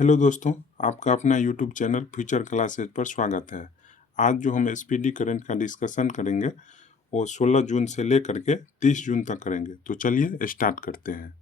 Hello दोस्तों, आपका अपना यूट्यूब चैनल फ्यूचर क्लासेज पर स्वागत है। आज जो हम एसपीडी करंट का डिस्कशन करेंगे वो 16 जून से लेकर के 30 जून तक करेंगे। तो चलिए स्टार्ट करते हैं।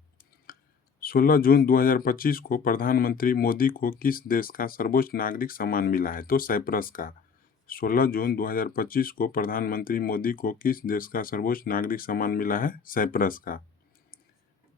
16 जून 2025 को प्रधानमंत्री मोदी को किस देश का सर्वोच्च नागरिक सम्मान मिला है? तो साइप्रस का। 16 जून 2025 को प्रधानमंत्री मोदी को किस देश का सर्वोच्च नागरिक सम्मान मिला है? साइप्रस का।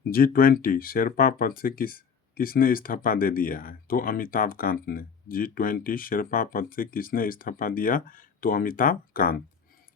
G20 शेरपा पद से किसने इस्तीफा दे दिया है? तो अमिताभ कांत ने। G20 शेरपा पद से किसने इस्तीफा दिया? तो अमिताभ कांत।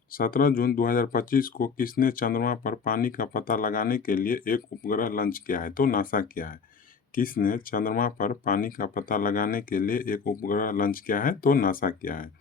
17 जून 2025 को किसने चंद्रमा पर पानी का पता लगाने के लिए एक उपग्रह लॉन्च किया है? तो नासा किया है। किसने चंद्रमा पर पानी का पता लगाने के लिए एक उपग्रह लॉन्च किया है? तो नासा किया है।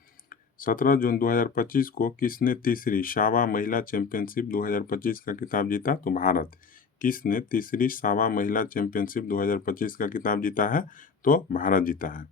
17 जून 2025 को किसने तीसरी सावा महिला चैंपियनशिप 2025 का खिताब जीता? तो भारत। किसने तीसरी सावा महिला चैंपियनशिप 2025 का खिताब जीता है? तो भारत जीता है।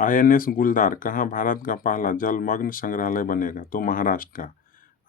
INS गुलदार कहाँ भारत का पहला जलमग्न संग्रहालय बनेगा? तो महाराष्ट्र का।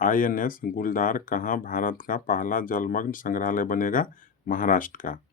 INS गुलदार कहाँ भारत का पहला जलमग्न संग्रहालय बनेगा? महाराष्ट्र का।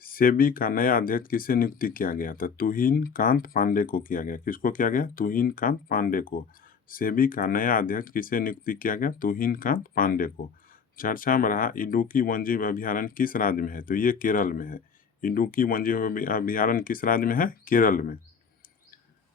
सेबी का नया अध्यक्ष किसे नियुक्ति किया गया था? तुहिन कांत पांडे को किया गया। किसको किया गया? तुहिन कांत पांडे को। सेबी का नया अध्यक्ष किसे नियुक्ति किया गया? तुहिन कांत पांडे को। चर्चा में रहा इडुक्की वन्यजीव अभ्यारण्य किस राज्य में है? तो ये केरल में है। इडुक्की वन्यजीव अभ्यारण्य किस राज्य में है? केरल में।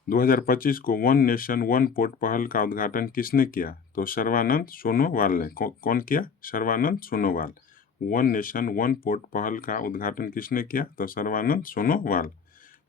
2025 को वन नेशन वन पोर्ट पहल का उद्घाटन किसने किया? तो सर्बानंद सोनोवाल ने। कौन किया? Sarbananda Sonowal. One nation one port पहल का उद्घाटन किसने किया? तो सर्बानंद सोनोवाल।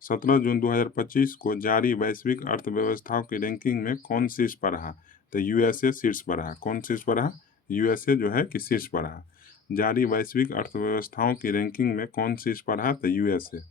17 जून 2025 को जारी वैश्विक अर्थव्यवस्थाओं की रैंकिंग में कौन शीर्ष पर रहा? तो USA शीर्ष पर रहा। कौन शीर्ष पर रहा? USA जो है कि शीर्ष पर रहा। जारी वैश्विक अर्थव्यवस्थाओं की रैंकिंग में कौन शीर्ष पर रहा? तो USA।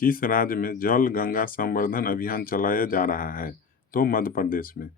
किस राज्य में जल गंगा संवर्धन अभियान चलाया जा रहा है? तो मध्य प्रदेश में।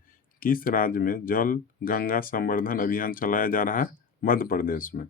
किस राज्य में जल गंगा संवर्धन अभियान चलाया जा रहा है? मध्य प्रदेश में।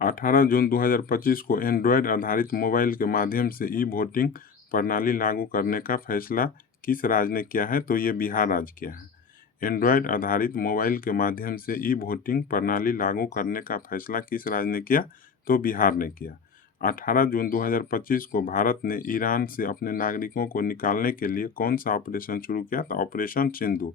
18 जून 2025 को एंड्रॉयड आधारित मोबाइल के माध्यम से ई-वोटिंग प्रणाली लागू करने का फैसला किस राज्य ने किया है? तो ये बिहार राज्य किया है। एंड्रॉयड आधारित मोबाइल के माध्यम से ई-वोटिंग प्रणाली लागू करने का फैसला किस राज्य ने किया? तो बिहार ने किया। 18 जून 2025 को भारत ने ईरान से अपने नागरिकों को निकालने के लिए कौन सा ऑपरेशन शुरू किया? तो ऑपरेशन सिंधु।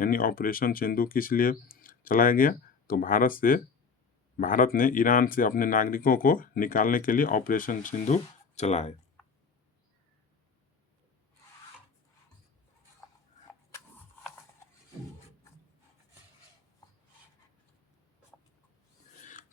यानी ऑपरेशन सिंधु किस लिए चलाया गया? तो भारत ने ईरान से अपने नागरिकों को निकालने के लिए ऑपरेशन सिंधु चलाए।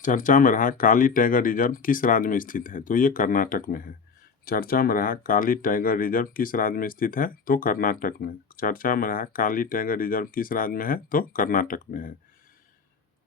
चर्चा में रहा काली टाइगर रिजर्व किस राज्य में स्थित है? तो ये कर्नाटक में है। चर्चा में रहा काली टाइगर रिजर्व किस राज्य में स्थित है? तो कर्नाटक में। चर्चा में रहा काली टाइगर रिजर्व किस राज्य में है? तो कर्नाटक में है।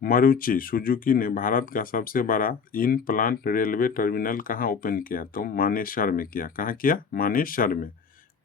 मारुति सुजुकी ने भारत का सबसे बड़ा इन प्लांट रेलवे टर्मिनल कहाँ ओपन किया? तो मानेसर में किया। कहाँ किया? मानेसर में।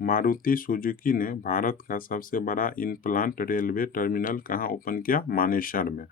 मारुति सुजुकी ने भारत का सबसे बड़ा इन प्लांट रेलवे टर्मिनल कहाँ ओपन किया? मानेसर में।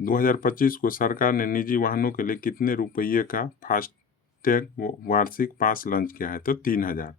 2025 को सरकार ने निजी वाहनों के लिए कितने रुपये का फास्टैग वार्षिक पास लॉन्च किया है? तो 3000।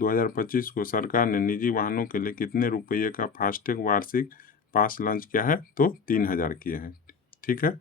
2025 को सरकार ने निजी वाहनों के लिए कितने रुपये का फास्टैग वार्षिक पास लॉन्च किया है? तो 3000 किए हैं। ठीक है।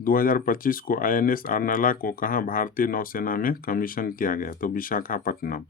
2025 को INS अर्नाला को कहाँ भारतीय नौसेना में कमीशन किया गया? तो विशाखापट्टनम।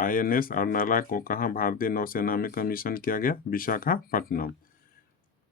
INS अर्नाला को कहाँ भारतीय नौसेना में कमीशन किया गया? विशाखापट्टनम।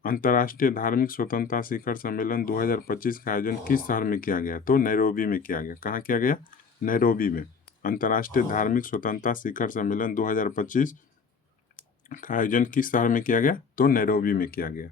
अंतर्राष्ट्रीय धार्मिक स्वतंत्रता शिखर सम्मेलन 2025 का आयोजन किस शहर में किया गया? तो नैरोबी में किया गया। कहाँ किया गया? नैरोबी में। अंतर्राष्ट्रीय धार्मिक स्वतंत्रता शिखर सम्मेलन 2025 का आयोजन किस शहर में किया गया? तो नैरोबी में किया गया।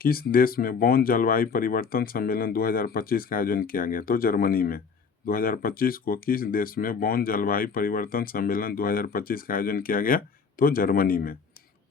किस देश में बॉन जलवायु परिवर्तन सम्मेलन 2025 का आयोजन किया गया? तो जर्मनी में। 2025 को किस देश में बॉन जलवायु परिवर्तन सम्मेलन 2025 का आयोजन किया गया? तो जर्मनी में।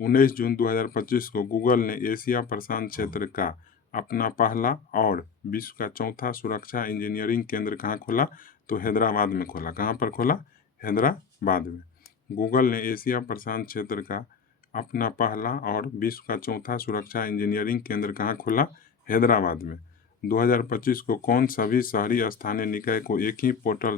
19 जून 2025 को गूगल ने एशिया प्रशांत क्षेत्र का अपना पहला और विश्व का चौथा सुरक्षा इंजीनियरिंग केंद्र कहाँ खोला? तो हैदराबाद में खोला। कहाँ पर खोला? हैदराबाद में। गूगल ने एशिया प्रशांत क्षेत्र का अपना पहला और विश्व का चौथा सुरक्षा इंजीनियरिंग केंद्र कहाँ खोला? हैदराबाद में। 2025 को कौन सभी शहरी स्थानीय निकाय को एक ही पोर्टल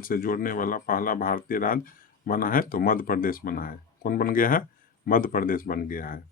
से जोड़ने वाला पहला भारतीय राज्य बना है? तो मध्य प्रदेश बना है। कौन बन गया है? मध्य प्रदेश बन गया है।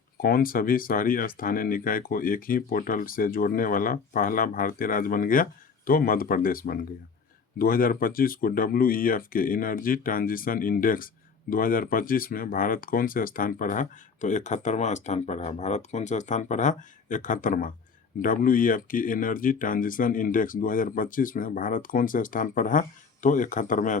कौन सभी शहरी स्थानीय निकाय को एक ही पोर्टल से जोड़ने वाला पहला भारतीय राज्य बन गया? तो मध्य प्रदेश बन गया। 2025 को WEF के एनर्जी ट्रांजिशन इंडेक्स 2025 में भारत कौन से स्थान पर रहा? तो 71वां स्थान पर रहा। भारत कौन सा स्थान पर रहा? 71वां। WEF की एनर्जी ट्रांजिशन इंडेक्स 2025 में भारत कौन से स्थान पर रहा? तो 71वें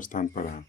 स्थान पर रहा।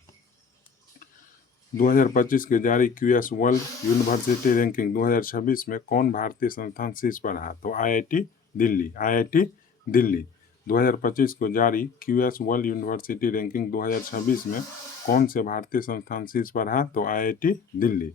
2025 के जारी QS वर्ल्ड यूनिवर्सिटी रैंकिंग 2026 में कौन भारतीय संस्थान शीर्ष पर रहा? तो IIT दिल्ली। IIT दिल्ली। 2025 को जारी QS वर्ल्ड यूनिवर्सिटी रैंकिंग 2026 में कौन से भारतीय संस्थान शीर्ष पर रहा? तो IIT दिल्ली।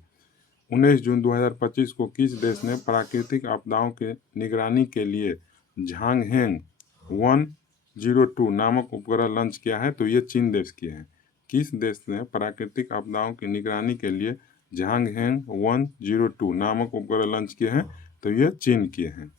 19 जून 2025 को किस देश ने प्राकृतिक आपदाओं के निगरानी के लिए झांगहेंग 102 नामक उपग्रह लॉन्च किया है? तो ये चीन देश किए हैं। किस देश ने प्राकृतिक आपदाओं की निगरानी के लिए झांगहेंग 102 नामक उपग्रह लॉन्च किए हैं? तो ये चीन किए हैं।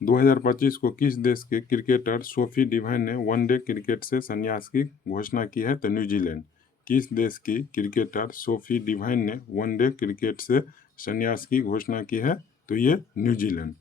2025 को किस देश के क्रिकेटर सोफी डिवाइन ने वनडे क्रिकेट से संन्यास की घोषणा की है? तो न्यूजीलैंड। किस देश की क्रिकेटर सोफी डिवाइन ने वनडे क्रिकेट से संन्यास की घोषणा की है? तो ये न्यूजीलैंड।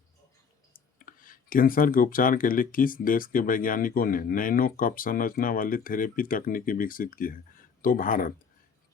कैंसर के उपचार के लिए किस देश के वैज्ञानिकों ने नैनो कप संरचना वाली थेरेपी तकनीकी विकसित की है? तो भारत।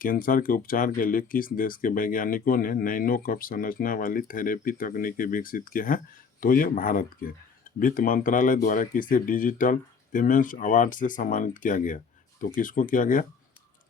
कैंसर के उपचार के लिए किस देश के वैज्ञानिकों ने नैनो कप संरचना वाली थेरेपी तकनीकी विकसित की है? तो ये भारत के। वित्त मंत्रालय द्वारा किसे डिजिटल पेमेंट्स अवार्ड से सम्मानित किया गया? तो किसको किया गया?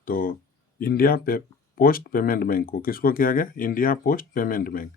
तो इंडिया पोस्ट पेमेंट बैंक को। किसको किया गया? India post payment bank.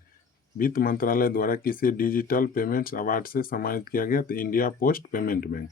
वित्त मंत्रालय द्वारा किसे डिजिटल पेमेंट्स अवार्ड से सम्मानित किया गया? तो India post payment bank.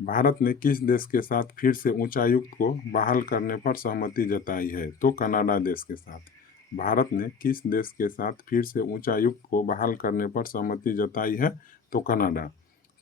Bharat ने किस देश के साथ फिर से उच्चायुक्त को बहाल करने पर सहमति जताई है? तो कनाडा देश के साथ। भारत ने किस देश के साथ फिर से उच्चायुक्त को बहाल करने पर सहमति जताई है? तो कनाडा।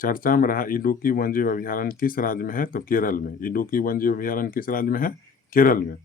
चर्चा में रहा इडुक्की वन्यजीव अभयारण्य किस राज्य में है? तो केरल में। इडुक्की वन्यजीव अभयारण्य किस राज्य में है? केरल में।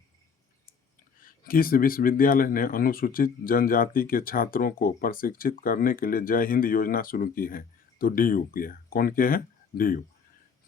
किस विश्वविद्यालय ने अनुसूचित जनजाति के छात्रों को प्रशिक्षित करने के लिए जय हिंद योजना शुरू की है? तो DU किया। कौन किया है? DU।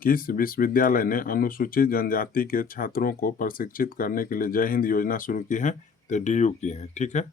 किस विश्वविद्यालय ने अनुसूचित जनजाति के छात्रों को प्रशिक्षित करने के लिए जय हिंद योजना शुरू की है? तो DU की है। ठीक है।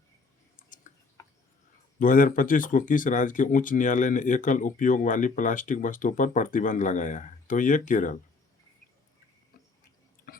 2025 को किस राज्य के उच्च न्यायालय ने एकल उपयोग वाली प्लास्टिक वस्तुओं पर प्रतिबंध लगाया है? तो ये केरल।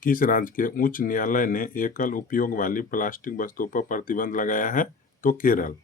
किस राज्य के उच्च न्यायालय ने एकल उपयोग वाली प्लास्टिक वस्तुओं पर प्रतिबंध लगाया है? तो केरल।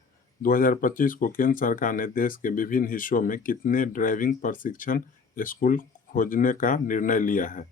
2025 को केंद्र सरकार ने देश के विभिन्न हिस्सों में कितने ड्राइविंग प्रशिक्षण स्कूल खोलने का निर्णय लिया है?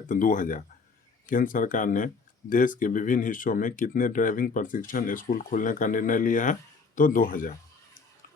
तो 2000। केंद्र सरकार ने देश के विभिन्न हिस्सों में कितने ड्राइविंग प्रशिक्षण स्कूल खोलने का निर्णय लिया है? तो 2000।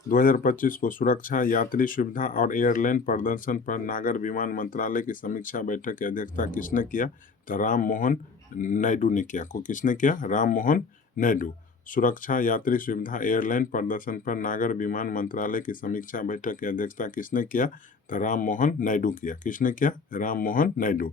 2025 को सुरक्षा, यात्री सुविधा और एयरलाइन प्रदर्शन पर नागर विमान मंत्रालय की समीक्षा बैठक की अध्यक्षता किसने किया? तो राम मोहन नायडू ने किया। किसने किया? राम मोहन नायडू। सुरक्षा, यात्री सुविधा, एयरलाइन प्रदर्शन पर नागर विमान मंत्रालय की समीक्षा बैठक की अध्यक्षता किसने किया? तो राम मोहन नायडू किया। किसने किया? राम मोहन नायडू।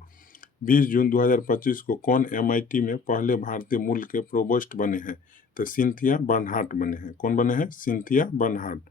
20 जून 2025 को कौन MIT में पहले भारतीय मूल के प्रोवोस्ट बने हैं? तो सिंथिया बर्नहार्ट बने हैं। कौन बने हैं? Cynthia Bernhard.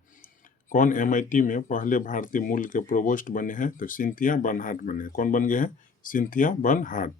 कौन MIT में पहले भारतीय मूल के प्रोवोस्ट बने हैं? तो सिंथिया बर्नहार्ट बने हैं। कौन बन गए हैं? Cynthia Bernhard.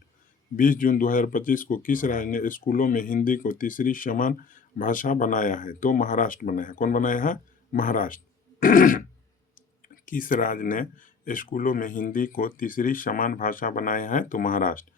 20 जून 2025 को किस राज्य ने स्कूलों में हिंदी को तीसरी समान भाषा बनाया है? तो महाराष्ट्र बनाया है। कौन बनाया है? महाराष्ट्र। किस राज्य ने स्कूलों में हिंदी को तीसरी समान भाषा बनाया है? तो महाराष्ट्र।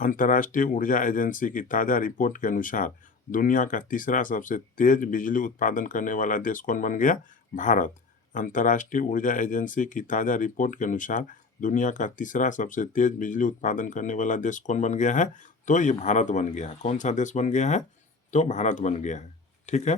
अंतर्राष्ट्रीय ऊर्जा एजेंसी की ताज़ा रिपोर्ट के अनुसार दुनिया का तीसरा सबसे तेज बिजली उत्पादन करने वाला देश कौन बन गया? भारत। अंतर्राष्ट्रीय ऊर्जा एजेंसी की ताज़ा रिपोर्ट के अनुसार दुनिया का तीसरा सबसे तेज बिजली उत्पादन करने वाला देश कौन बन गया है? तो ये भारत बन गया। कौन सा देश बन गया है? तो भारत बन गया है। ठीक है।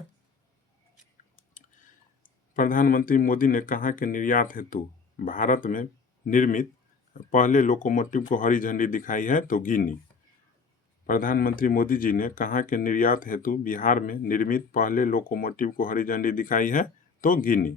प्रधानमंत्री मोदी ने कहा कि निर्यात हेतु भारत में निर्मित पहले लोकोमोटिव को हरी झंडी दिखाई है? तो गिनी। प्रधानमंत्री मोदी जी ने कहा कि निर्यात हेतु बिहार में निर्मित पहले लोकोमोटिव को हरी झंडी दिखाई है? तो गिनी।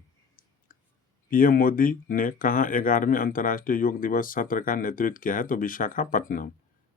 PM मोदी ने कहाँ 11वें अंतर्राष्ट्रीय योग दिवस सत्र का नेतृत्व किया है? तो विशाखापट्टनम।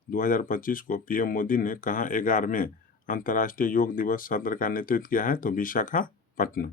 2025 को PM मोदी ने कहाँ 11वें अंतर्राष्ट्रीय योग दिवस सत्र का नेतृत्व किया है? तो विशाखापट्टनम।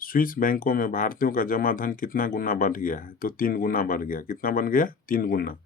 स्विस बैंकों में भारतीयों का जमा धन कितना गुना बढ़ गया है? तो 3 गुना बढ़ गया। कितना बन गया? 3 गुना।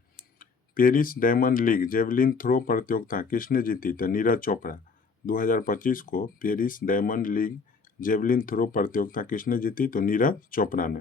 Paris Diamond League javelin throw प्रतियोगिता किसने जीती? तो नीरज चोपड़ा। 2025 को Paris Diamond League javelin throw प्रतियोगिता किसने जीती? तो नीरज चोपड़ा ने।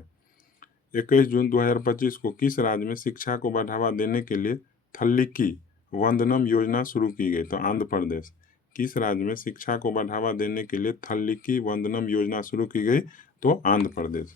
21 जून 2025 को किस राज्य में शिक्षा को बढ़ावा देने के लिए थल्लिकी वंदनम योजना शुरू की गई? तो आंध्र प्रदेश। किस राज्य में शिक्षा को बढ़ावा देने के लिए थल्लिकी वंदनम योजना शुरू की गई? तो आंध्र प्रदेश।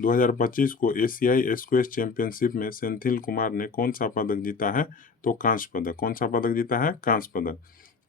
2025 को एशियाई स्क्वैश चैंपियनशिप में सेंथिल कुमार ने कौन सा पदक जीता है? तो कांस्य पदक। कौन सा पदक जीता है? कांस्य पदक।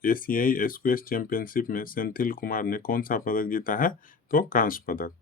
एशियाई स्क्वैश चैंपियनशिप में सेंथिल कुमार ने कौन सा पदक जीता है? तो कांस्य पदक।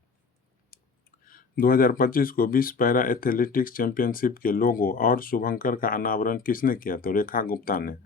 2025 को विश्व पैरा एथलेटिक्स चैंपियनशिप के लोगो और शुभंकर का अनावरण किसने किया? तो रेखा गुप्ता ने।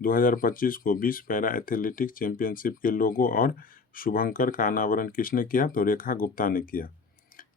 2025 को विश्व पैरा एथलेटिक्स चैंपियनशिप के लोगो और शुभंकर का अनावरण किसने किया? तो रेखा गुप्ता ने किया।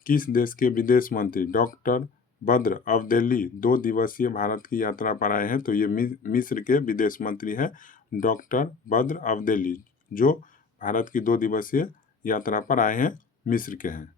किस देश के विदेश मंत्री डॉक्टर बद्र अब्देली 2 दिवसीय भारत की यात्रा पर आए हैं? तो ये मिस्र के विदेश मंत्री है डॉक्टर बद्र अब्देली, जो भारत की 2 दिवसीय यात्रा पर आए हैं, मिस्र के हैं।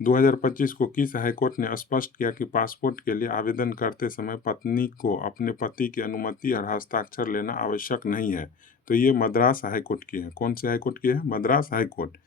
2025 को किस हाईकोर्ट ने स्पष्ट किया कि पासपोर्ट के लिए आवेदन करते समय पत्नी को अपने पति की अनुमति और हस्ताक्षर लेना आवश्यक नहीं है? तो ये मद्रास हाईकोर्ट की है। कौन से हाईकोर्ट की है? मद्रास हाईकोर्ट।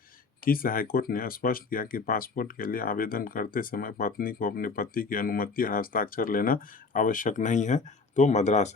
किस हाईकोर्ट ने स्पष्ट किया कि पासपोर्ट के लिए आवेदन करते समय पत्नी को अपने पति की अनुमति और हस्ताक्षर लेना आवश्यक नहीं है? तो Madras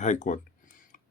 high court.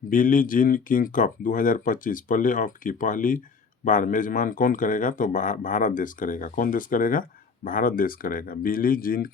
Billie Jean King cup 2025 play of की पहली बार मेजबान कौन करेगा? तो भारत देश करेगा। कौन देश करेगा? भारत देश करेगा। Billie Jean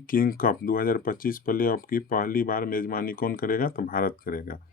King cup 2025 play of की पहली बार मेजबानी कौन करेगा? तो भारत करेगा।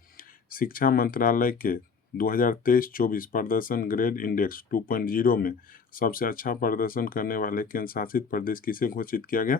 शिक्षा मंत्रालय के 2023-24 प्रदर्शन ग्रेड इंडेक्स 2.0 में सबसे अच्छा प्रदर्शन करने वाले केंद्र शासित प्रदेश किसे घोषित किया गया?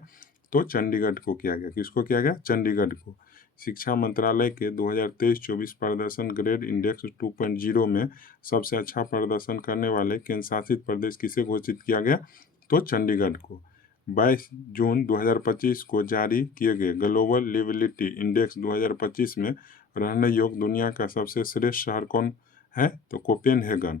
तो चंडीगढ़ को किया गया। किसको किया गया? चंडीगढ़ को। शिक्षा मंत्रालय के 2023-24 प्रदर्शन ग्रेड इंडेक्स 2.0 में सबसे अच्छा प्रदर्शन करने वाले केंद्र शासित प्रदेश किसे घोषित किया गया? तो चंडीगढ़ को। 22 जून 2025 को जारी किए गए ग्लोबल लिविलिटी इंडेक्स 2025 में रहने योग्य दुनिया का सबसे श्रेष्ठ शहर कौन है? तो कोपेनहेगन।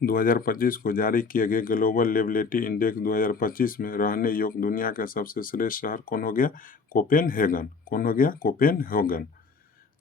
2025 को जारी किए गए ग्लोबल लिविलिटी इंडेक्स 2025 में रहने योग्य दुनिया का सबसे श्रेष्ठ शहर कौन हो गया? कोपेनहेगन। कौन हो गया? कोपेनहेगन।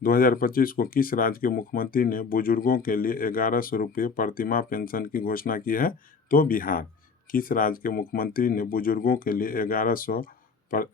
2025 को किस राज्य के मुख्यमंत्री ने बुजुर्गों के लिए 1100 रुपये प्रतिमाह पेंशन की घोषणा की है? तो बिहार। किस राज्य के मुख्यमंत्री ने बुजुर्गों के लिए 1100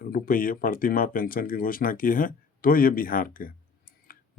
रुपये प्रतिमाह पेंशन की घोषणा की है? तो ये बिहार के।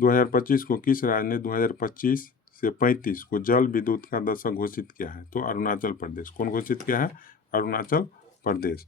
2025 को किस राज्य ने 2025 से 35 को जल विद्युत का दशक घोषित किया है? तो अरुणाचल प्रदेश। कौन घोषित किया है? अरुणाचल प्रदेश।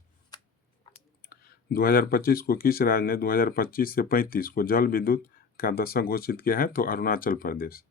2025 को किस राज्य ने 2025 से 35 को जल विद्युत का दशक घोषित किया है? तो अरुणाचल प्रदेश।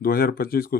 2025 को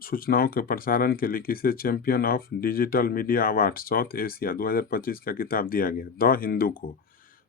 सूचनाओं के प्रसारण के लिए किसे champion of digital media award south Asia 2025 का खिताब दिया गया? द हिंदू को।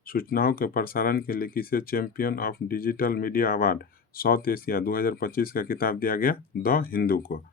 सूचनाओं के प्रसारण के लिए किसे champion of digital media award south Asia 2025 का खिताब दिया गया? द हिंदू को।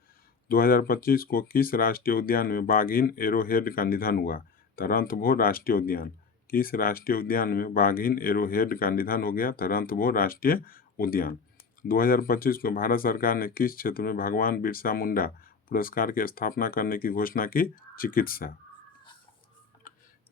2025 को किस राष्ट्रीय उद्यान में बाघिन एरोहेड का निधन हुआ? तो रणथंभौर राष्ट्रीय उद्यान। किस राष्ट्रीय उद्यान में बाघिन एरोहेड का निधन हो गया? तो रणथंभौर राष्ट्रीय उद्यान। 2025 को भारत सरकार ने किस क्षेत्र में भगवान बिरसा मुंडा पुरस्कार की स्थापना करने की घोषणा की? चिकित्सा।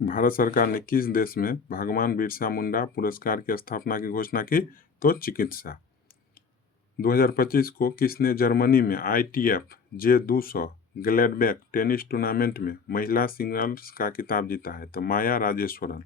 भारत सरकार ने किस देश में भगवान बिरसा मुंडा पुरस्कार की स्थापना की घोषणा की? तो चिकित्सा। 2025 को किसने जर्मनी में ITF J200 Gladbach tennis tournament में महिला सिंगल्स का खिताब जीता है? तो माया राजेश्वरन।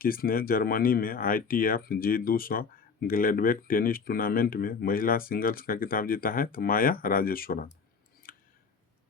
किसने जर्मनी में ITF J200 Gladbach tennis tournament में महिला सिंगल्स का खिताब जीता है? तो माया राजेश्वरन।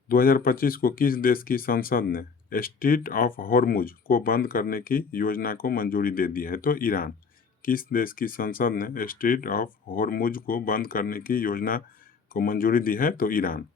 2025 को किस देश की संसद ने स्ट्रेट ऑफ हॉर्मुज को बंद करने की योजना को मंजूरी दे दी है? तो ईरान। किस देश की संसद ने स्ट्रेट ऑफ हॉर्मुज को बंद करने की योजना को मंजूरी दी है? तो Iran.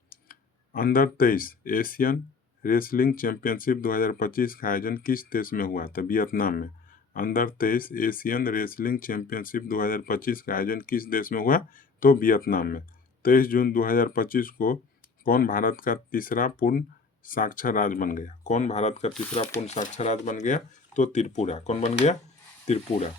Under 23 Asian wrestling championship 2025 का आयोजन किस देश में हुआ? तो वियतनाम में। अंडर 23 एशियन रेसलिंग चैंपियनशिप 2025 का आयोजन किस देश में हुआ? तो वियतनाम में। 23 जून 2025 को कौन भारत का तीसरा पूर्ण साक्षर राज्य बन गया? कौन भारत का तीसरा पूर्ण साक्षर राज्य बन गया? तो त्रिपुरा। कौन बन गया? त्रिपुरा।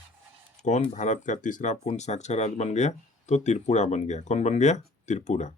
कौन भारत का तीसरा पूर्ण साक्षर राज्य बन गया? तो त्रिपुरा बन गया। कौन बन गया? त्रिपुरा।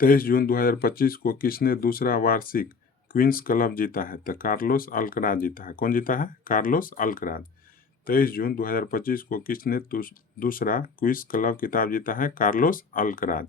23 जून 2025 को किसने दूसरा वार्षिक क्वींस क्लब जीता है? तो कार्लोस अल्कराज जीता है। कौन जीता है? Carlos Alcaraz. 23 जून 2025 को किसने दूसरा क्वींस क्लब खिताब जीता है? Carlos Alcaraz.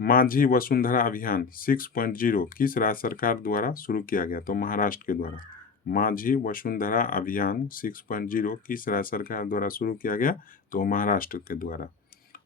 माझी वसुंधरा अभियान 6.0 किस राज्य सरकार द्वारा शुरू किया गया? तो महाराष्ट्र के द्वारा। माझी वसुंधरा अभियान 6.0 किस राज्य सरकार द्वारा शुरू किया गया? तो महाराष्ट्र के द्वारा।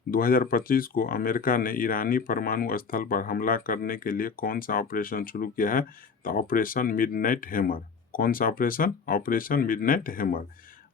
2025 को अमेरिका ने ईरानी परमाणु स्थल पर हमला करने के लिए कौन सा ऑपरेशन शुरू किया है? तो ऑपरेशन मिडनाइट हैमर। कौन सा operation? Operation midnight hammer.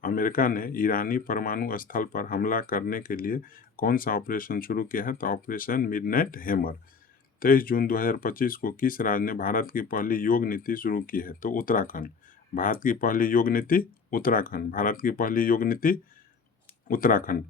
America ने ईरानी परमाणु स्थल पर हमला करने के लिए कौन सा ऑपरेशन शुरू किया है? तो ऑपरेशन मिडनाइट हैमर। 23 जून 2025 को किस राज्य ने भारत की पहली योग नीति शुरू की है? तो उत्तराखंड। भारत की पहली योग नीति उत्तराखंड। भारत की पहली योग नीति उत्तराखंड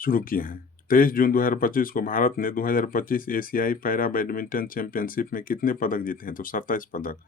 शुरू किए हैं। 23 जून 2025 को भारत ने 2025 एशियाई पैरा बैडमिंटन चैंपियनशिप में कितने पदक जीते हैं? तो 27 पदक।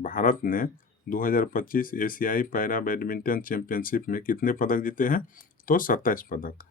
भारत ने 2025 एशियाई पैरा बैडमिंटन चैंपियनशिप में कितने पदक जीते हैं? तो 27 पदक।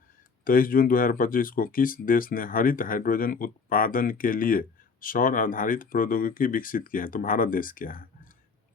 23 जून 2025 को किस देश ने हरित हाइड्रोजन उत्पादन के लिए सौर आधारित प्रौद्योगिकी विकसित की है? तो भारत देश किया है।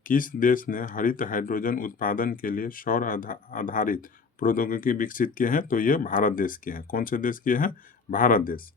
किस देश ने हरित हाइड्रोजन उत्पादन के लिए सौर आधारित प्रौद्योगिकी विकसित किए हैं? तो ये भारत देश के हैं। कौन से देश के हैं? भारत देश।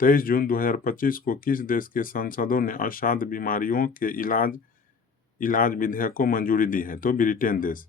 23 जून 2025 को किस देश के सांसदों ने असाध्य बीमारियों के इलाज विधेयक को मंजूरी दी है? तो ब्रिटेन देश।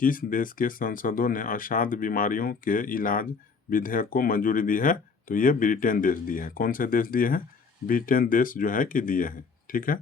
किस देश के सांसदों ने असाध्य बीमारियों के इलाज विधेयक को मंजूरी दी है? तो ये ब्रिटेन देश दिए हैं। कौन से देश दिए हैं? ब्रिटेन देश जो है कि दिए हैं। ठीक है।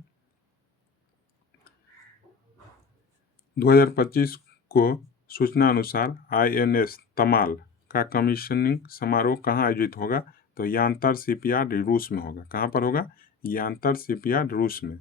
2025 को सूचना अनुसार INS तमाल का कमीशनिंग समारोह कहाँ आयोजित होगा? तो यांतर शिपयार्ड रूस में होगा। कहाँ पर होगा? यांतर शिपयार्ड रूस में।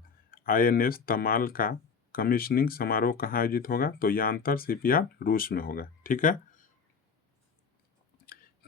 INS तमाल का कमीशनिंग समारोह कहाँ आयोजित होगा? तो यांतर शिपयार्ड रूस में होगा। ठीक है।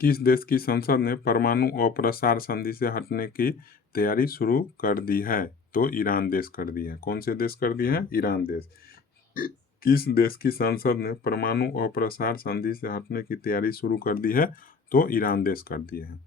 किस देश की संसद ने परमाणु अप्रसार संधि से हटने की तैयारी शुरू कर दी है? तो ईरान देश कर दी है। कौन से देश कर दिए हैं? ईरान देश। किस देश की संसद ने परमाणु अप्रसार संधि से हटने की तैयारी शुरू कर दी है? तो ईरान देश कर दिए है।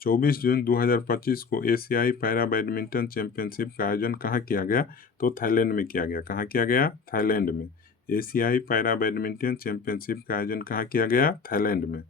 24 जून 2025 को एशियाई पैरा बैडमिंटन चैंपियनशिप का आयोजन कहाँ किया गया? तो थाईलैंड में किया गया। कहाँ किया गया? थाईलैंड में। एशियाई पैरा बैडमिंटन चैंपियनशिप का आयोजन कहाँ किया गया? थाईलैंड में।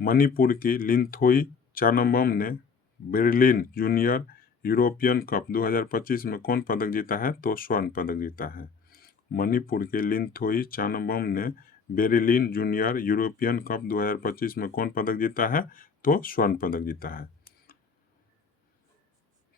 मणिपुर की लिंथोई चानम्बम ने बर्लिन जूनियर यूरोपियन कप 2025 में कौन पदक जीता है? तो स्वर्ण पदक जीता है। मणिपुर के लिंथोई चानम्बम ने बर्लिन जूनियर यूरोपियन कप 2025 में कौन पदक जीता है? तो स्वर्ण पदक जीता है।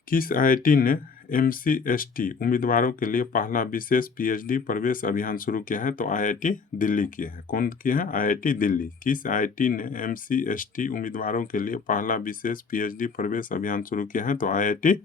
किस IIT ने MCST उम्मीदवारों के लिए पहला विशेष PhD प्रवेश अभियान शुरू किया है? तो IIT दिल्ली की है। कौन की है? IIT दिल्ली। किस IIT ने MCST उम्मीदवारों के लिए पहला विशेष PhD प्रवेश अभियान शुरू किया है? तो IIT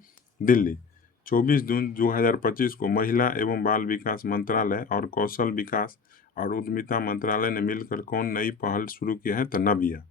दिल्ली। 24 जून 2025 को महिला एवं बाल विकास मंत्रालय और कौशल विकास और उद्यमिता मंत्रालय ने मिलकर कौन नई पहल शुरू की है? तो नविया।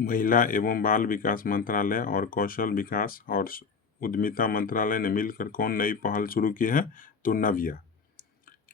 महिला एवं बाल विकास मंत्रालय और कौशल विकास और उद्यमिता मंत्रालय ने मिलकर कौन नई पहल शुरू की है? तो नविया।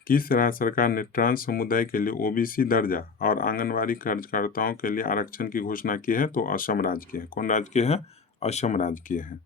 किस राज्य सरकार ने ट्रांस समुदाय के लिए OBC दर्जा और आंगनबाड़ी कार्यकर्ताओं के लिए आरक्षण की घोषणा की है? तो असम राज्य की है। कौन राज्य की है? असम राज्य की है।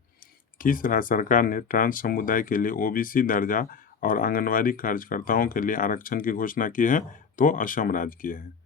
किस राज्य सरकार ने ट्रांस समुदाय के लिए OBC दर्जा और आंगनबाड़ी कार्यकर्ताओं के लिए आरक्षण की घोषणा की है? तो असम राज्य की है।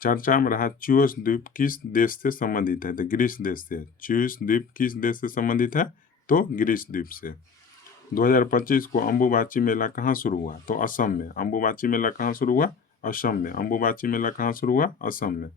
चर्चा में रहा च्यूस द्वीप किस देश से संबंधित है? तो ग्रीस देश से। च्यूस द्वीप किस देश से संबंधित है? तो ग्रीस द्वीप से। 2025 को अम्बुबाची मेला कहाँ शुरू हुआ? तो असम में। अम्बुबाची मेला कहाँ शुरू हुआ? असम में। अम्बुबाची मेला कहाँ शुरू हुआ? असम में।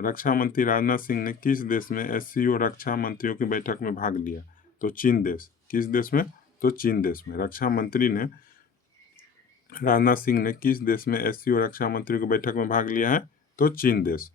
रक्षा मंत्री राजनाथ सिंह ने किस देश में SCO रक्षा मंत्रियों की बैठक में भाग लिया? तो चीन देश। किस देश में? तो चीन देश में। रक्षा मंत्री ने राजनाथ सिंह ने किस देश में SCO रक्षा मंत्रियों की बैठक में भाग लिया है? तो चीन देश।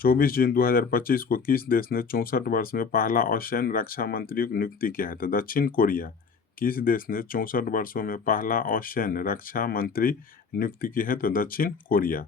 24 जून 2025 को किस देश ने 64 वर्ष में पहला ऑस्ट्रेलियन रक्षा मंत्री की नियुक्ति किया है? तो दक्षिण कोरिया। किस देश ने 64 वर्षों में पहला ऑस्ट्रेलियन रक्षा मंत्री नियुक्ति की है? तो दक्षिण कोरिया।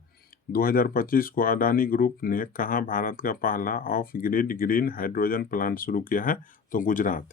2025 को अडानी ग्रुप ने कहाँ भारत का पहला of grid green hydrogen plant शुरू किया है? तो गुजरात।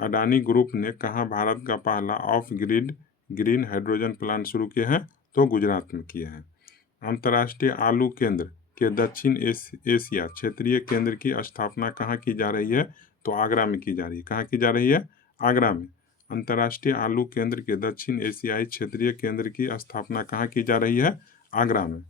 अडानी ग्रुप ने कहाँ भारत का पहला of grid green hydrogen plant शुरू किया है? तो गुजरात में किया है। अंतर्राष्ट्रीय आलू केंद्र के दक्षिण एशिया क्षेत्रीय केंद्र की स्थापना कहाँ की जा रही है? तो आगरा में की जा रही है। कहाँ की जा रही है? आगरा में। अंतर्राष्ट्रीय आलू केंद्र के दक्षिण एशियाई क्षेत्रीय केंद्र की स्थापना कहाँ की जा रही है? आगरा में।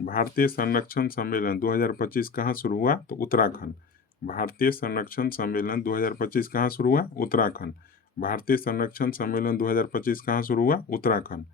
भारतीय संरक्षण सम्मेलन 2025 कहाँ शुरू हुआ? तो उत्तराखंड। भारतीय संरक्षण सम्मेलन 2025 कहाँ शुरू हुआ? उत्तराखंड। भारतीय संरक्षण सम्मेलन 2025 कहाँ शुरू हुआ? उत्तराखंड।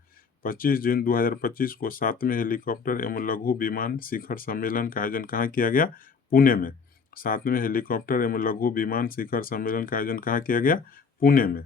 25 जून 2025 को 7वें हेलीकॉप्टर एवं लघु विमान शिखर सम्मेलन का आयोजन कहाँ किया गया? पुणे में। 7वें हेलीकॉप्टर एवं लघु विमान शिखर सम्मेलन का आयोजन कहाँ किया गया? पुणे में।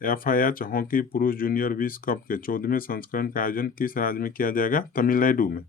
FIH हॉकी पुरुष जूनियर विश्व कप के 14वें संस्करण का आयोजन किस राज्य में किया जाएगा? तमिलनाडु में।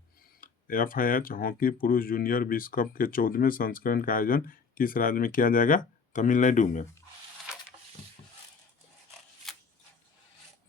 FIH हॉकी पुरुष जूनियर विश्व कप के 14वें संस्करण का आयोजन किस राज्य में किया जाएगा? तमिलनाडु में।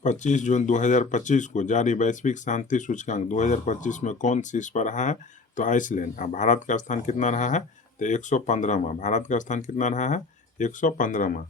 25 जून 2025 को जारी वैश्विक शांति सूचकांक 2025 में कौन शीर्ष पर रहा है? तो आइसलैंड। अब भारत का स्थान कितना रहा है? तो 115वां। भारत का स्थान कितना रहा है? 115वां।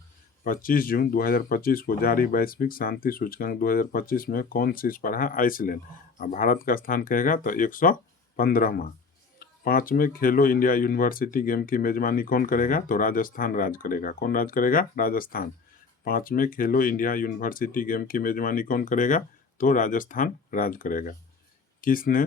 25 जून 2025 को जारी वैश्विक शांति सूचकांक 2025 में कौन शीर्ष पर है? आइसलैंड। अब भारत का स्थान कहेगा तो 115वां। 5वें खेलो इंडिया यूनिवर्सिटी गेम की मेजबानी कौन करेगा? तो राजस्थान राज्य करेगा। कौन राज्य करेगा? राजस्थान। 5वें खेलो इंडिया यूनिवर्सिटी गेम की मेजबानी कौन करेगा? तो राजस्थान राज्य करेगा। किसने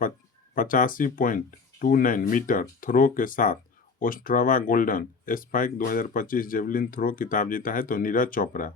85.29 मीटर थ्रो के साथ Ostrava Golden Spike 2025 javelin throw खिताब जीता है? तो नीरज चोपड़ा।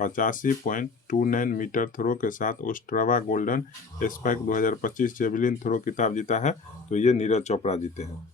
85.29 मीटर थ्रो के साथ Ostrava Golden Spike 2025 javelin throw खिताब जीता है? तो ये नीरज चोपड़ा जीते हैं।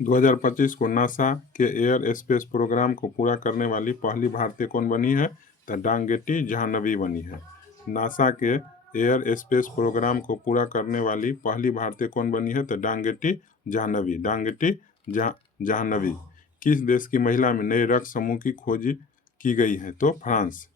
2025 को नासा के एयर स्पेस प्रोग्राम को पूरा करने वाली पहली भारतीय कौन बनी है? तो डांगेटी जाह्नवी बनी है। नासा के एयर स्पेस प्रोग्राम को पूरा करने वाली पहली भारतीय कौन बनी है? तो डांगेटी जाह्नवी। डांगेटी जाह्नवी। किस देश की महिला में नए रक्त समूह की खोज की गई है? तो फ्रांस।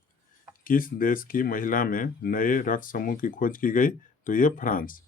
किस देश की महिला में नए रक्त समूह की खोज की गई? तो ये फ्रांस।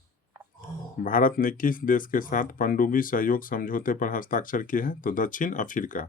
भारत ने किस देश के साथ पनडुब्बी सहयोग समझौते पर हस्ताक्षर किए हैं? तो दक्षिण अफ्रीका।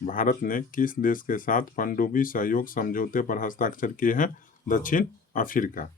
भारत ने किस देश के साथ पनडुब्बी सहयोग समझौते पर हस्ताक्षर किए हैं? दक्षिण अफ्रीका।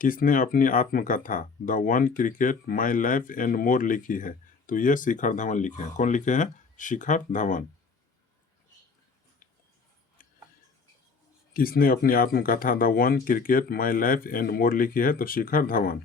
किसने अपनी आत्मकथा the one cricket my life and more लिखी है? तो ये शिखर धवन लिखे हैं। कौन लिखे हैं? शिखर धवन। किसने अपनी आत्मकथा the one cricket my life and more लिखी है? तो शिखर धवन।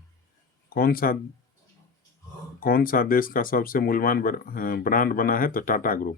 कौन सा देश का सबसे मूल्यवान ब्रांड बना है? तो टाटा ग्रुप।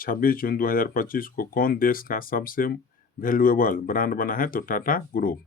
26 जून 2025 को कौन देश का सबसे वैल्यूएबल ब्रांड बना है? तो टाटा ग्रुप।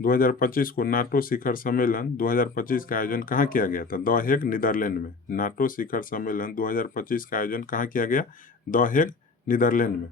2025 को नाटो शिखर सम्मेलन 2025 का आयोजन कहाँ किया गया था? द हेग नीदरलैंड में। नाटो शिखर सम्मेलन 2025 का आयोजन कहाँ किया गया? द हेग नीदरलैंड में।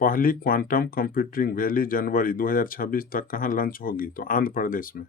पहली क्वांटम कंप्यूटिंग वैली जनवरी 2026 तक कहाँ लॉन्च होगी? तो आंध्र प्रदेश में।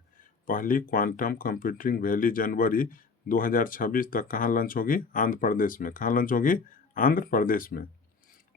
पहली क्वांटम कंप्यूटिंग वैली जनवरी 2026 तक कहाँ लॉन्च होगी? आंध्र प्रदेश में। कहाँ लॉन्च होगी? आंध्र प्रदेश में।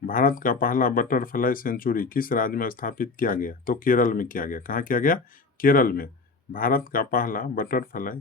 भारत का पहला बटरफ्लाई सेंचुरी किस राज्य में स्थापित किया गया? तो केरल में किया गया। कहाँ किया गया? केरल में। भारत का पहला बटरफ्लाई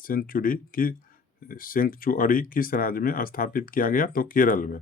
सेंचुरी किस राज्य में स्थापित किया गया? तो केरल में।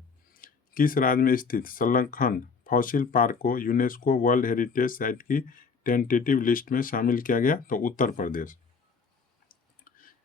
किस राज्य में स्थित संलग्न फॉसिल पार्क को यूनेस्को वर्ल्ड हेरिटेज साइट की टेंटेटिव लिस्ट में शामिल किया गया? तो उत्तर प्रदेश।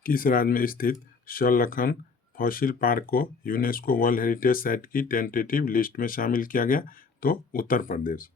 किस राज्य में स्थित संलग्न फॉसिल पार्क को यूनेस्को वर्ल्ड हेरिटेज साइट की टेंटेटिव लिस्ट में शामिल किया गया? तो उत्तर प्रदेश।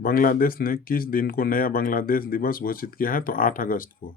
बांग्लादेश ने किस दिन को नया बांग्लादेश दिवस घोषित किया है? तो 8 अगस्त को।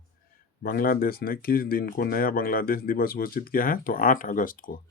बांग्लादेश ने किस दिन को नया बांग्लादेश दिवस घोषित किया है? तो 8 अगस्त को।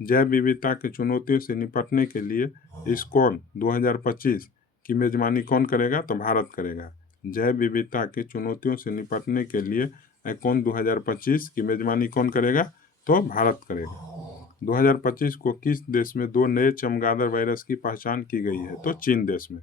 जैव विविधता की चुनौतियों से निपटने के लिए इस्कॉन 2025 की मेजबानी कौन करेगा? तो भारत करेगा। जैव विविधता की चुनौतियों से निपटने के लिए इस्कॉन 2025 की मेजबानी कौन करेगा? तो भारत करेगा। 2025 को किस देश में 2 नए चमगादड़ वायरस की पहचान की गई है? तो चीन देश में।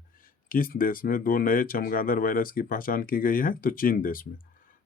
किस देश में 2 नए चमगादड़ वायरस की पहचान की गई है? तो चीन देश में।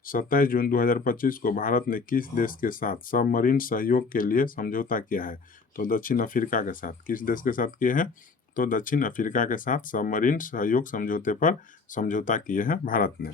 27 जून 2025 को भारत ने किस देश के साथ सबमरीन सहयोग के लिए समझौता किया है? तो दक्षिण अफ्रीका के साथ। किस देश के साथ किए हैं? तो दक्षिण अफ्रीका के साथ सबमरीन सहयोग समझौते पर समझौता किए हैं भारत ने।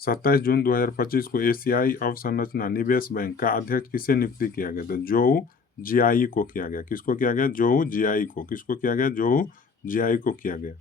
27 जून 2025 को एशियाई अवसंरचना निवेश बैंक का अध्यक्ष किसे नियुक्ति किया गया? तो जोऊ जियाई को किया गया। किसको किया गया? जोऊ जियाई को। किसको किया गया? जोऊ जियाई को किया गया।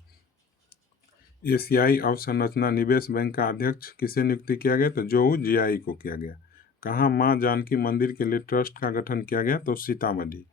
एशियाई अवसंरचना निवेश बैंक का अध्यक्ष किसे नियुक्ति किया गया? तो जोऊ जियाई को किया गया। कहाँ मां जानकी मंदिर के लिए ट्रस्ट का गठन किया गया? तो सीतामढ़ी।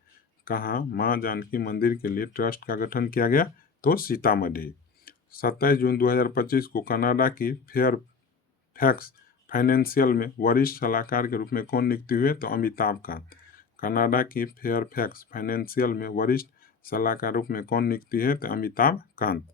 कहाँ मां जानकी मंदिर के लिए ट्रस्ट का गठन किया गया? तो सीतामढ़ी। 27 जून 2025 को कनाडा की फेयरफैक्स फाइनेंशियल में वरिष्ठ सलाहकार के रूप में कौन नियुक्ति हुए? तो अमिताभ कांत। कनाडा की फेयरफैक्स फाइनेंशियल में वरिष्ठ सलाहकार रूप में कौन नियुक्ति है? तो अमिताभ कांत।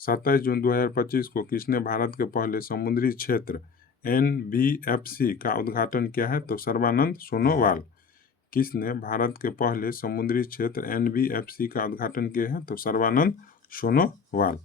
27 जून 2025 को किसने भारत के पहले समुद्री क्षेत्र NBFC का उद्घाटन किया है? तो सर्बानंद सोनोवाल। किसने भारत के पहले समुद्री क्षेत्र NBFC का उद्घाटन किया है? तो सर्बानंद सोनोवाल।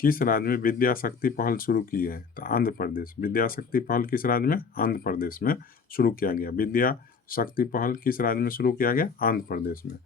किस राज्य में विद्या शक्ति पहल शुरू की है? तो आंध्र प्रदेश। विद्या शक्ति पहल किस राज्य में? आंध्र प्रदेश में शुरू किया गया। विद्या शक्ति पहल किस राज्य में शुरू किया गया? आंध्र प्रदेश में।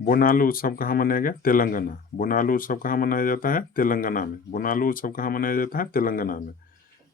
बोनालू उत्सव कहाँ मनाया गया? तेलंगाना। बोनालू उत्सव कहाँ मनाया जाता है? तेलंगाना में। बोनालू उत्सव कहाँ मनाया जाता है? तेलंगाना में।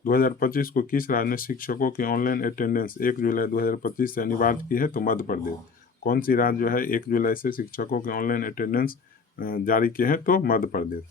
2025 को किस राज्य ने शिक्षकों की ऑनलाइन अटेंडेंस 1 जुलाई 2025 से अनिवार्य की है? तो मध्य प्रदेश। कौन सी राज्य जो है 1 जुलाई से शिक्षकों की ऑनलाइन अटेंडेंस जारी किए हैं? तो मध्य प्रदेश।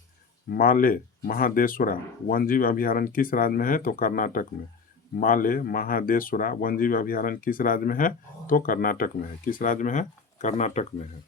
माले महादेश्वरा वन्यजीव अभयारण्य किस राज्य में है? तो कर्नाटक में। माले महादेश्वरा वन्यजीव अभयारण्य किस राज्य में है? तो कर्नाटक में है। किस राज्य में है? कर्नाटक में है।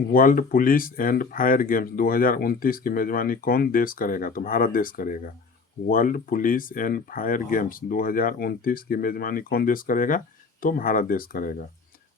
World police and fire games 2029 की मेजबानी कौन देश करेगा? तो भारत देश करेगा। World police and fire games 2029 की मेजबानी कौन देश करेगा? तो भारत देश करेगा।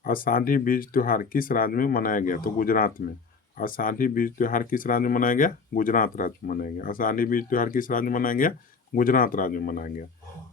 आषाढ़ी बीज त्योहार किस राज्य में मनाया गया? तो गुजरात में। आषाढ़ी बीज त्योहार किस राज्य में मनाया गया? गुजरात राज्य में मनाया गया। आषाढ़ी बीज त्योहार किस राज्य में मनाया गया? गुजरात राज्य में मनाया गया।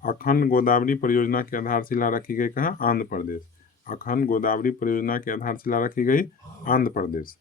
अखंड गोदावरी परियोजना की आधारशिला रखी गई कहाँ? आंध्र प्रदेश। अखंड गोदावरी परियोजना की आधारशिला रखी गई आंध्र प्रदेश।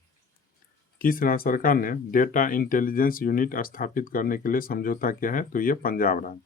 किस राज्य सरकार ने डेटा इंटेलिजेंस यूनिट स्थापित करने के लिए समझौता किया है? तो ये पंजाब राज्य।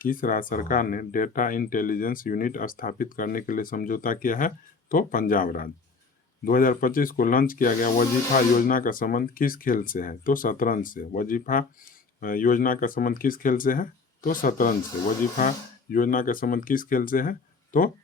किस राज्य सरकार ने डेटा इंटेलिजेंस यूनिट स्थापित करने के लिए समझौता किया है? तो पंजाब राज्य। 2025 को लॉन्च किया गया वजीफा योजना का संबंध किस खेल से है? तो शतरंज से। वजीफा योजना का संबंध किस खेल से है? तो शतरंज से। वजीफा योजना का संबंध किस खेल से है? तो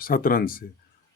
शतरंज से।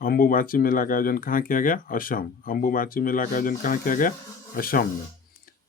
अम्बुबाची मेला का आयोजन कहाँ किया गया? असम। अम्बुबाची मेला का आयोजन कहाँ किया गया? असम में।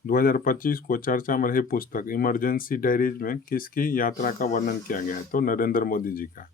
2025 को चर्चा में रही पुस्तक इमरजेंसी डायरीज में किसकी यात्रा का वर्णन किया गया है? तो नरेंद्र मोदी जी का।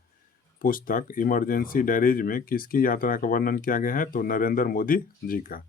पुस्तक इमरजेंसी डायरीज में किसकी यात्रा का वर्णन किया गया है? तो नरेंद्र मोदी जी का।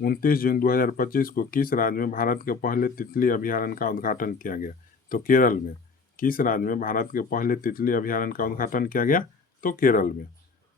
29 जून 2025 को किस राज्य में भारत के पहले तितली अभयारण्य का उद्घाटन किया गया? तो केरल में। किस राज्य में भारत के पहले तितली अभयारण्य का उद्घाटन किया गया? तो केरल में।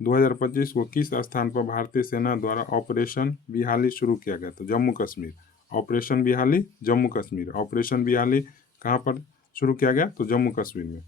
2025 को किस स्थान पर भारतीय सेना द्वारा ऑपरेशन बिहाली शुरू किया गया? तो जम्मू कश्मीर। ऑपरेशन बिहाली जम्मू कश्मीर। ऑपरेशन बिहाली कहाँ पर शुरू किया गया? तो जम्मू कश्मीर में।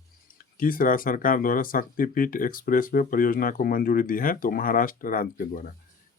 किस राज्य सरकार द्वारा शक्तिपीठ एक्सप्रेसवे परियोजना को मंजूरी दी है? तो महाराष्ट्र राज्य के द्वारा।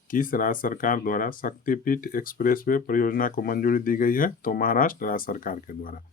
किस राज्य सरकार द्वारा शक्तिपीठ एक्सप्रेसवे परियोजना को मंजूरी दी गई है? तो महाराष्ट्र राज्य सरकार के द्वारा।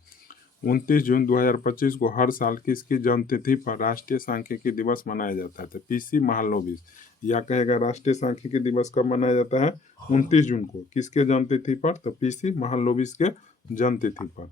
29 जून 2025 को हर साल किसकी जन्मतिथि पर राष्ट्रीय सांख्यिकी दिवस मनाया जाता है? तो PC महालनोबिस। या कहेगा राष्ट्रीय सांख्यिकी दिवस कब मनाया जाता है? 29 जून को। किसके जन्मतिथि पर? तो PC महालनोबिस के जन्मतिथि पर।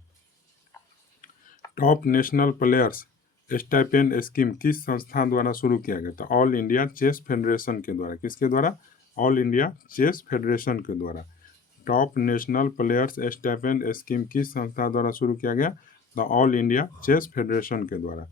Top national players stipend scheme किस संस्था द्वारा शुरू किया गया? तो ऑल इंडिया चेस फेडरेशन के द्वारा। किसके द्वारा? ऑल इंडिया चेस फेडरेशन के द्वारा। Top national players stipend scheme किस संस्था द्वारा शुरू किया गया? The All India chess federation के द्वारा।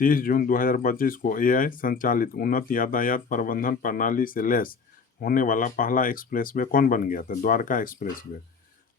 30 जून 2025 को AI संचालित उन्नत यातायात प्रबंधन प्रणाली से लैस होने वाला पहला एक्सप्रेसवे कौन बन गया? था द्वारका एक्सप्रेसवे।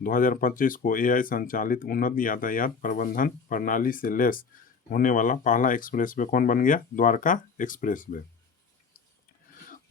2025 को AI संचालित उन्नत यातायात प्रबंधन प्रणाली से लैस होने वाला पहला एक्सप्रेसवे कौन बन गया? द्वारका एक्सप्रेसवे।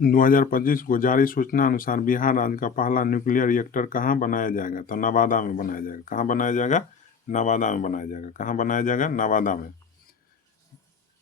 2025 को जारी सूचना अनुसार बिहार राज्य का पहला न्यूक्लियर रिएक्टर कहाँ बनाया जाएगा? तो नवादा में बनाया जाएगा। कहाँ बनाया जाएगा? नवादा में बनाया जाएगा। कहाँ बनाया जाएगा? नवादा में।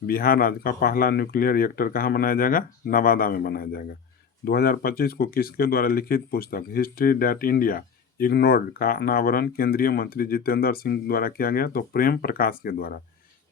बिहार राज्य का पहला न्यूक्लियर रिएक्टर कहाँ बनाया जाएगा? नवादा में बनाया जाएगा। 2025 को किसके द्वारा लिखित पुस्तक हिस्ट्री दैट इंडिया इग्नोर्ड का अनावरण केंद्रीय मंत्री जितेंद्र सिंह द्वारा किया गया? तो प्रेम प्रकाश के द्वारा।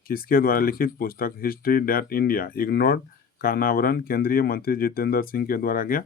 किसके द्वारा लिखित पुस्तक हिस्ट्री दैट इंडिया इग्नोर्ड का अनावरण केंद्रीय मंत्री जितेंद्र सिंह के द्वारा गया?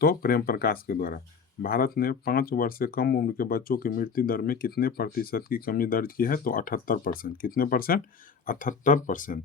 तो प्रेम प्रकाश के द्वारा। भारत ने 5 वर्ष से कम उम्र के बच्चों की मृत्यु दर में कितने प्रतिशत की कमी दर्ज की है? तो 78%। कितने परसेंट? 78%।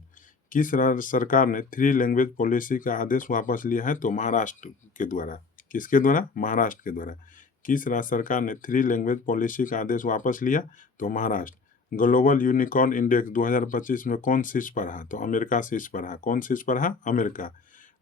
किस राज्य सरकार ने 3 लैंग्वेज पॉलिसी का आदेश वापस लिया है? तो महाराष्ट्र के द्वारा। किसके द्वारा? महाराष्ट्र के द्वारा। किस राज्य सरकार ने 3 लैंग्वेज पॉलिसी का आदेश वापस लिया? तो महाराष्ट्र। ग्लोबल यूनिकॉर्न इंडेक्स 2025 में कौन शीर्ष पर रहा? तो अमेरिका शीर्ष पर रहा। कौन शीर्ष पर रहा? अमेरिका।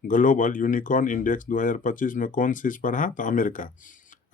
ग्लोबल यूनिकॉर्न इंडेक्स 2025 में कौन शीर्ष पर रहा? तो अमेरिका।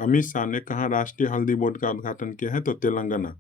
अमित शाह ने कहाँ राष्ट्रीय हल्दी बोर्ड का उद्घाटन किया है? तो तेलंगाना।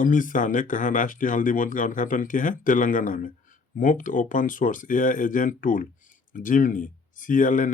अमित शाह ने कहा राष्ट्रीय हल्दी बोर्ड का उद्घाटन किया है तेलंगाना में। मुफ्त open source AI agent tool Gemini CLI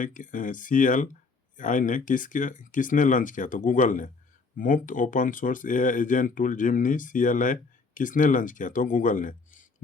ने किसने लॉन्च किया? तो गूगल ने। मुफ्त open source AI agent tool Gemini CLI किसने लॉन्च किया? तो गूगल ने।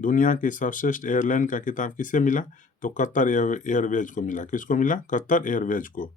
दुनिया की सर्वश्रेष्ठ एयरलाइन का खिताब किसे मिला? तो कतर एयरवेज को मिला। किसको मिला? कतर एयरवेज को।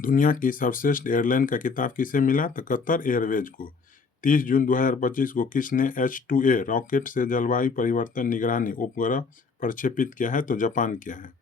दुनिया की सर्वश्रेष्ठ एयरलाइन का खिताब किसे मिला? तो कतर एयरवेज को। 30 जून 2025 को किसने H2A रॉकेट से जलवायु परिवर्तन निगरानी उपग्रह प्रक्षेपित किया है? तो जापान किया है।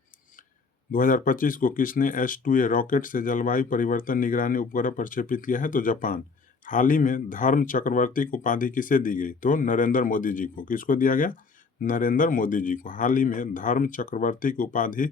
2025 को किसने H2A रॉकेट से जलवायु परिवर्तन निगरानी उपग्रह प्रक्षेपित किया है? तो जापान। हाल ही में धर्म चक्रवर्ती की उपाधि किसे दी गई? तो नरेंद्र मोदी जी को। किसको दिया गया? नरेंद्र मोदी जी को। हाल ही में धर्म चक्रवर्ती की उपाधि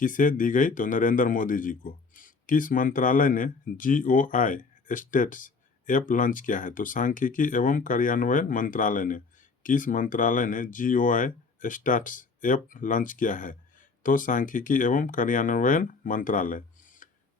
किसे दी गई? तो नरेंद्र मोदी जी को। किस मंत्रालय ने GOI स्टेट्स ऐप लॉन्च किया है? तो सांख्यिकी एवं कार्यान्वयन मंत्रालय ने। किस मंत्रालय ने GOI स्टेट्स ऐप लॉन्च किया है? तो सांख्यिकी एवं कार्यान्वयन मंत्रालय।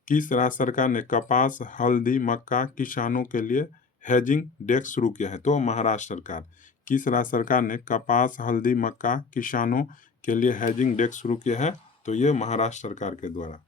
किस राज्य सरकार ने कपास, हल्दी, मक्का किसानों के लिए हेजिंग डेस्क शुरू किया है? तो महाराष्ट्र सरकार। किस राज्य सरकार ने कपास, हल्दी, मक्का किसानों के लिए हेजिंग डेस्क शुरू किया है? तो ये महाराष्ट्र सरकार के द्वारा।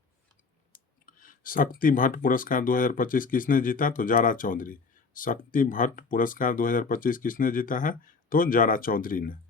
शक्ति भट्ट पुरस्कार 2025 किसने जीता? तो जारा चौधरी। शक्ति भट्ट पुरस्कार 2025 किसने जीता है? तो जारा चौधरी ने।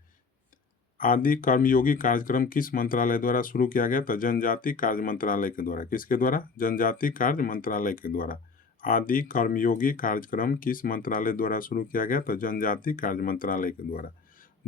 आदि कर्मयोगी कार्यक्रम किस मंत्रालय द्वारा शुरू किया गया? तो जनजाति कार्य मंत्रालय के द्वारा। किसके द्वारा? जनजाति कार्य मंत्रालय के द्वारा। आदि कर्मयोगी कार्यक्रम किस मंत्रालय द्वारा शुरू किया गया? तो जनजाति कार्य मंत्रालय के द्वारा।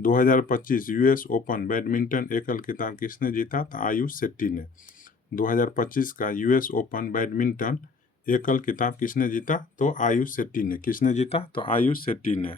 2025 US ओपन बैडमिंटन एकल खिताब किसने जीता? तो आयुष शेट्टी ने। 2025 का US ओपन बैडमिंटन एकल खिताब किसने जीता? तो आयुष शेट्टी ने। किसने जीता? तो आयुष शेट्टी ने।